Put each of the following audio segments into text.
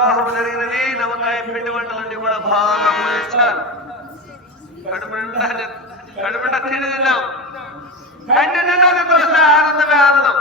వివాహం జరిగినది. నవకాయ పిండి వంటలన్నీ కూడా బాగా పూజించారు. కడుపుండా తిని తిన్నాం. కంటి నిండా చూస్తే ఆనందమే ఆనందం.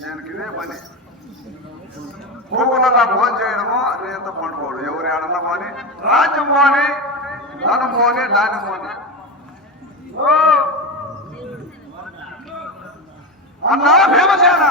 నేను ఇదే పని పువ్వులలో భోజనం చేయడము నేతో పండుకోవడం. ఎవరు ఏడన్నా పోని, రాజ్యం పోని, ధనం పోని, ధాన్యం పోని. అన్నా భీమసేన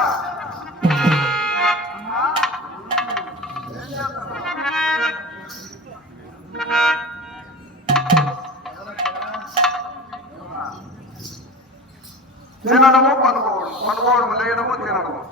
తినడము పండుకోవడం, పండుకోవడం లేయడము తినడము.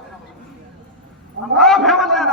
అన్నా భీమసేన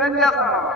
ఏం చేస్తాడవా?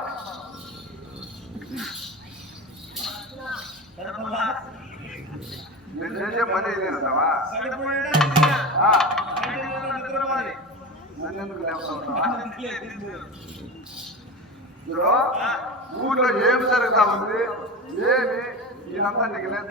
నేను చేసే పని ఇదేనంటావా? నన్ను ఎందుకు లేపుతావా? ఊళ్ళో ఏమి జరుగుతా ఉంది, ఏమి ఇదంతా నీకు లేదు.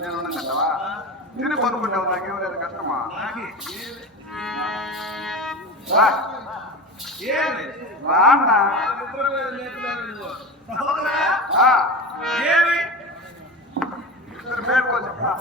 నేను ఉన్నానంటావా? తిని పనుకుంటావు. నాకేం లేదు కష్టమా? రాన్నా మేలుకో చెప్తా.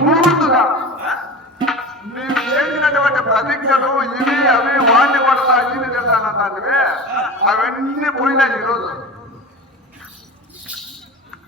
ముందుగా మీరు చేసినటువంటి ప్రతిజ్ఞలు ఇవి అవి వాడిని కొడతా అగ్ని తిడతానంటే అవన్నీ పోయినాయి. ఈరోజు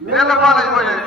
నీళ్ళ పాలైపోయాయి.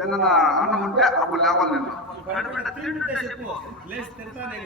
ఏదన్నా అన్నం ఉంటే అప్పుడు లేవాలి.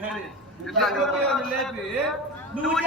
నేను ఇట్లా నువ్వు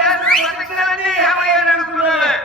ఏమయ్యానుకున్నావే?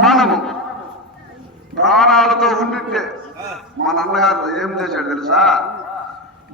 మనము ప్రాణాలతో ఉండింటే మన అన్నగారు ఏం చేశాడు తెలుసా?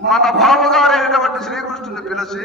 మన బావగారు అయినటువంటి శ్రీకృష్ణుని పిలిచి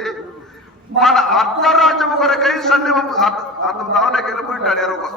మన అర్ధరాజ్యము కొరకై అర్థం దానికి వెళ్ళిపోయింటాడు. ఎరువు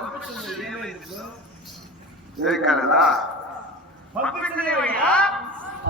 ఏం కాలేదా?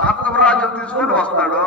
అర్ధరాజ్యం తీసుకొని వస్తాడు.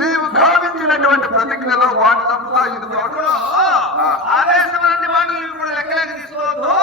నీవు గావించినటువంటి ప్రతిజ్ఞలో వాటి తప్పుగా ఇది ఆదేశం మాటలు ఇప్పుడు లెక్కలేక తీసుకోవద్దు.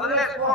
వదిలేసుకో.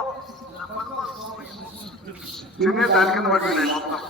తినే దాని కింద పట్టుకున్నాయి మొత్తం.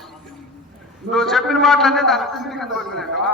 నువ్వు చెప్పిన మాటలన్నీ దాని తిండి కింద పట్టుకున్నావా?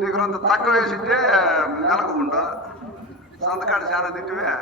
నీకు కొంత తక్కువ వేసింటే నెలకుండా సంతకాడ చాలా తింటివే.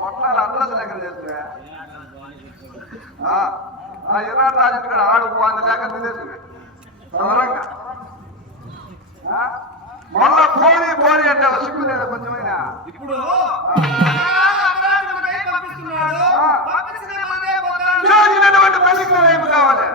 కొట్టాలి అడ్రస్ దగ్గర చేస్తే ఇరాన్ రాజు కూడా ఆడు వంద లేక తినేసి దూరంగా మళ్ళా పోనీ పోనీ అంటే సిగ్గు లేదా కొంచెమైనా? ఇప్పుడు చేసినటువంటి ప్రతిజ్ఞ ఏమి కావాలి?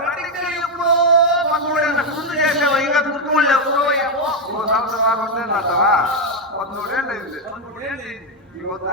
సంవత్సరాలు ఉండేదంటావా? 13 ఏళ్ళు అయింది. ఈ వద్ద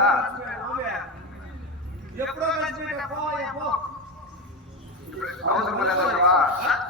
అవసరం లేదంటావా?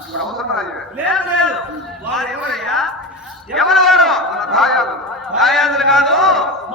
ఇప్పుడు అవసరం ఎవరు వాడు? దాయాదులు కాదు,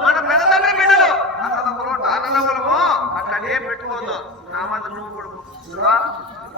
మన పెద్దతండ్రి బిడ్డలు. అన్నదమ్ములు అన్నదమ్ములము అట్లా ఏం పెట్టుకోవద్దు. నా మంది నువ్వు కొడుకు.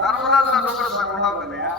ధర్మరాజులో నువ్వు కూడా సగం ఉండవు కదయ్యా.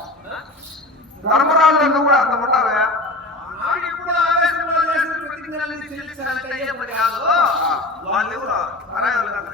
ధర్మరాజులో నువ్వు కూడా అంత ఉండవే. ఇప్పుడు ఆవేశంలో చేసిన ప్రతిజ్ఞలన్నీ చెల్లించాలంటే అయ్యే పని కాదు. వాళ్ళు ఎవరు? పరాయాలు కదా.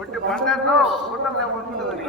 ఒట్టి పండెంతో గుండెలు లేకుంటుందని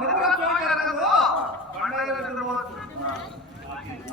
నిద్ర చూడలేదు.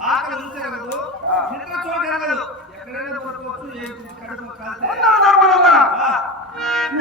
ఆకలి రుచి ఎరగదు, నిద్ర చోటు ఎరగదు, ఎక్కడైనా పడుకోవచ్చు, కడుపు కాలితే.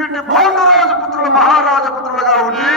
ఇటు పాండురాజు పుత్రులు మహారాజు పుత్రులుగా ఉండి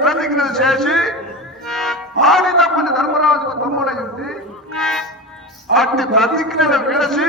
ప్రతిజ్ఞ చేసి పాడి తప్పని ధర్మరాజుకు తమ్ముడై ఉండి అట్టి ప్రతిజ్ఞను విడిచి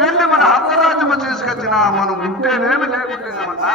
వెళ్ళి మన అర్ధరాజ్యము చేసుకొచ్చిన మనం ఉంటేనేమి లేకుంటేనేమన్నా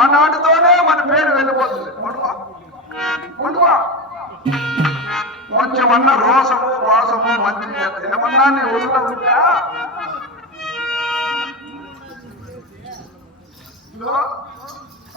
ఆనాటితోనే మన పేరు వెళ్ళిపోతుంది. కొంచెమన్నా రోసము వాసము మంచి ఏమన్నా నీ ఒళ్ళో ఉంటా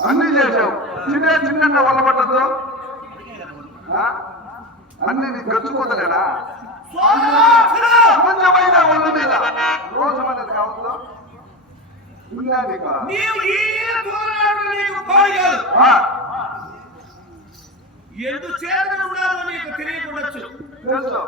అన్ని చేసావు. చిన్న వల్ల పట్టద్దు, అన్ని నీకు గచ్చుకోతలేనా? కొంచెమైన ఒళ్ళు మీద రోజు అనేది కావద్దు. ఉందా నీకు? తెలుసు,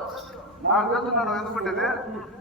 నాకు తెలుసు. నన్ను ఎందుకుంటేది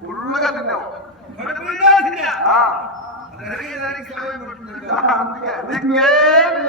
ఫుల్లుగా తిన్నావు. అందుకే నీకేమి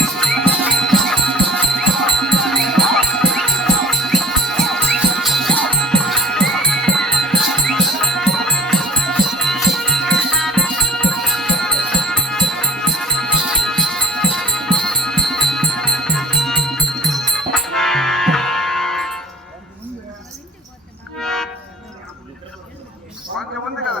కొంచెం ఉంది కదా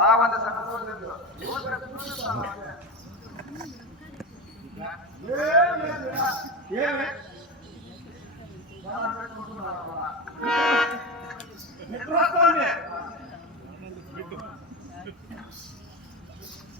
రావంటే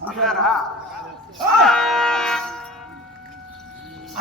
అంతేనా?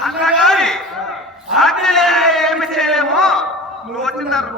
అంతగాని ఏమి చేయలేము. నువ్వు వచ్చినారు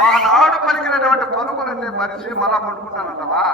ఆనాడు పలికినటువంటి పలుకులన్నీ మరిచి మళ్ళా పట్టుకుంటానంటావా?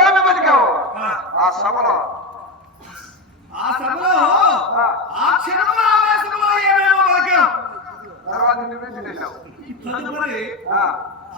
ఏమి పలికావు ఆ సభలో? ఆ క్షణంలో ఆవేశంలో ఏమేమో పలికాం. తర్వాత నువ్వేం చేసావు? తదుపరి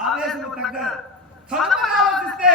ఆవేశం తదుపరి ఆలోచిస్తే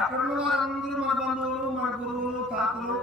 అక్కడున్న వారందరూ మన బంధువులు, మన గురువులు, తాతలు,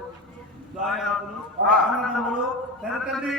దాయాదులు, అన్నదమ్ములు, తండ్రి,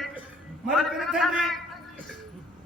మరి తండ్రి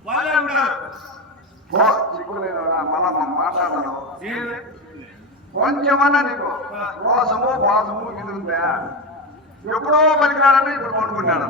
వాళ్ళే ఉంటారు. చిక్కులేదా మళ్ళా మాట్లాడతాను. కొంచెమన్నా నీకు మోసము పాసము ఇది ఉందా? ఎప్పుడో పలికినాడని ఇప్పుడు పండుకున్నాడు.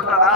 ఉంటాడా?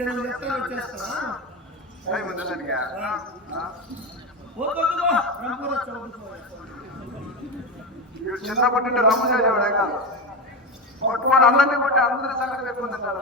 అయితే నువ్వు చెప్తా వచ్చేస్తా. టైం ఉంది దానికి చిన్నప్పటి నుండి రమ్ము చేసేవాడే కాదు కొట్టువాడు అందరినీ కొట్టి అందరి సంగతి ఎక్కువ తింటాడు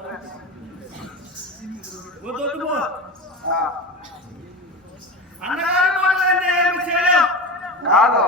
కాదు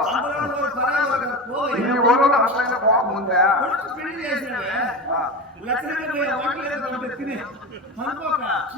ఈ ఊళ్ళో అట్లయితే బాగుందే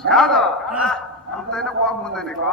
కాదు అంతైనా బాగుందా నీకు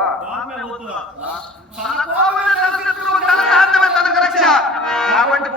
కాబట్టి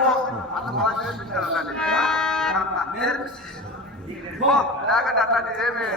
అంత బాగా నేర్పించారు లేకంటే అట్లాంటి ఏమి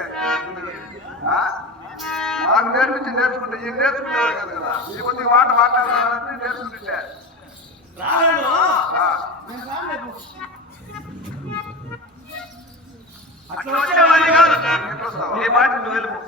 నాకు నేర్చుకుంటే ఈ నేర్చుకునేవాడు కదా కదా ఈ కొద్ది మాట మాట్లాడాలంటే నేర్చుకుంటుంటే అట్లా వచ్చేవాడిని కాదు. ఏ మాట నువ్వు వెళ్ళిపో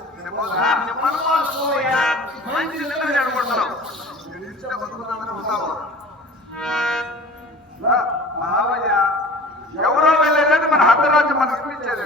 ఎవరో వెళ్ళేది మన అర్ధరాజ్యం మనకి ఇచ్చేది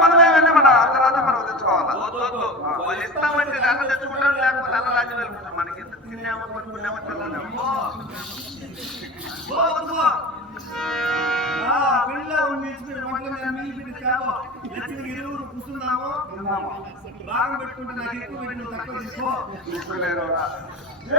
మనమే వెళ్ళి మన అర్ధరాజ్యం మనం తెచ్చుకోవాలి ఇస్తామంటే అన్న తెచ్చుకుంటాం లేకపోతే అన్న రాజ్యం వెళ్ళుకుంటాం మనకి ఎంత తిన్నామో పట్టుకున్నామో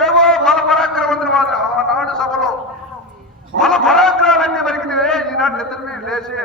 ఏవో బల పరాక్రమంతులు మాత్రం ఆనాడు సభలో బల పరాక్రమాలన్నీ వరికినవే ఈనాడు నిద్రని లేచి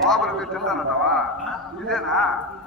బాబులు మీరు తిన్నానంటావా ఇదేనా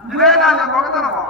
ఇదేనా నీ మొగతనము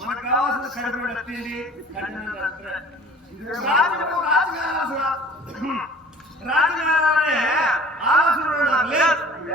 మనకు కావాల్సిన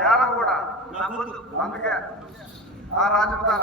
ఏడ కూడా అందుకే ఆ రాజుతా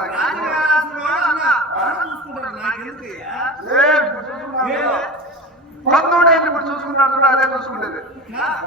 పంతోడేళ్ళు ఇప్పుడు చూసుకున్నాడు కూడా అదే చూసుకునేది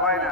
ఆయన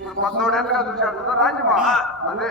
ఇప్పుడు 19 ఏళ్ళుగా చూశాడు కదా రాజ్యమా అదే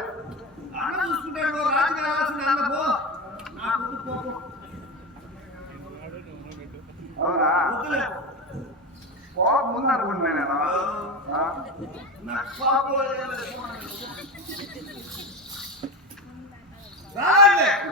అవునా ముందు అనుకుంటున్నా నేను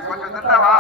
కొంచెం తింటావా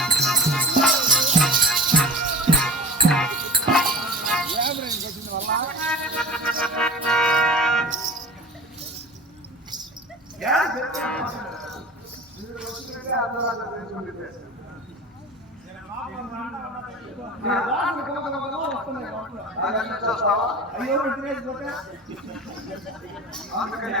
అందుకనే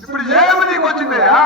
ఇప్పుడు ఏమి నీకు వచ్చిందయ్యా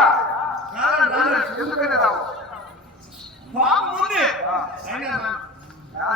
ఎందుకని రావు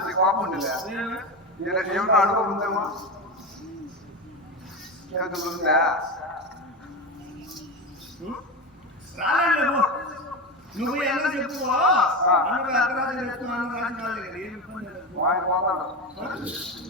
నీకు కోపం ఉండేదా ఏమన్నా అనుభవం ఉందేమో ఉందా రాలే నువ్వు ఎలా చెప్పు అన్నగారిని చెప్తున్నాను. ఆయన పోతాడు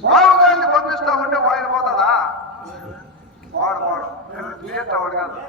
బాబుగారిని పంపిస్తామంటే ఆయన పోతాడా వాడు వాడు వాడు కాదు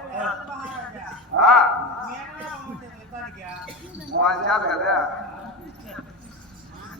వాడి చేత కదా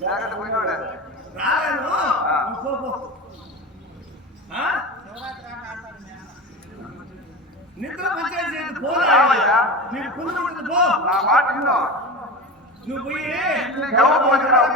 జాగ్రత్త పోయినాడే నిద్ర నా మాట విను నువ్వు పోయి ఎవరు పనికిరావు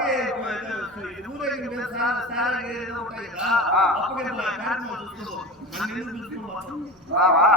రావా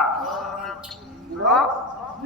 ఇదిగో,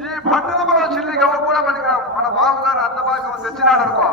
ఈ పట్టణంలో చిల్లి గవ్వ కూడా పనికిరావు. మన బాబుగారు అన్న భాగ్యం తెచ్చినాడు అనుకో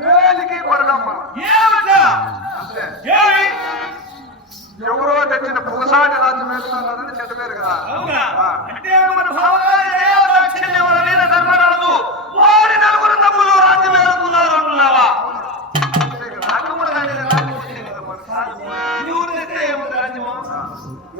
వేలికి కొరడం మనం అంతే. ఎవరో తెచ్చిన పుగసాటి రాజ్యం వేస్తున్నారని చెడ్డ పేరు కదా. వారి నలుగురు నమ్ములు రాజ్యం వేరుతున్నారు అంటున్నావా?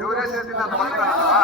ఎవరే చేసినంత పనికిరావా?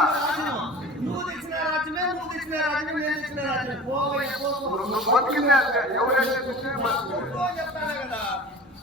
నువ్వు బతికిందే అంతే. ఎవరే చేస్తే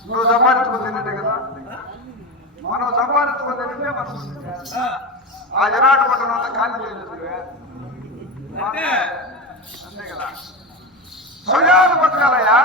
నువ్వు సంపాదించుకుని తిన్నట్టే కదా. మనం సంపాదించుకుని తింటే మనం ఆ ఎరాట పట్టణం అంతా ఖాళీ చేసేది అంతే కదా. స్వయాలు బతకాలయ్యా.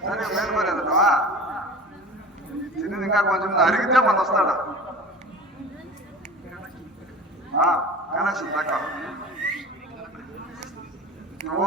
సరే వేరుకోలేదటవా తిన్నది ఇంకా కొంచెం అరిగితే మన వస్తాడు కనెక్షన్ తక్కువ. నువ్వు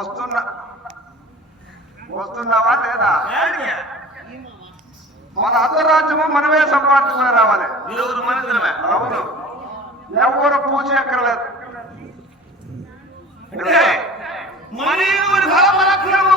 వస్తున్నావా లేదా? మన అర్ధరాజ్యము మనమే సంపాదించుకుని రావాలి. అవును, ఎవరు పూజ ఎక్కర్లేదు. మన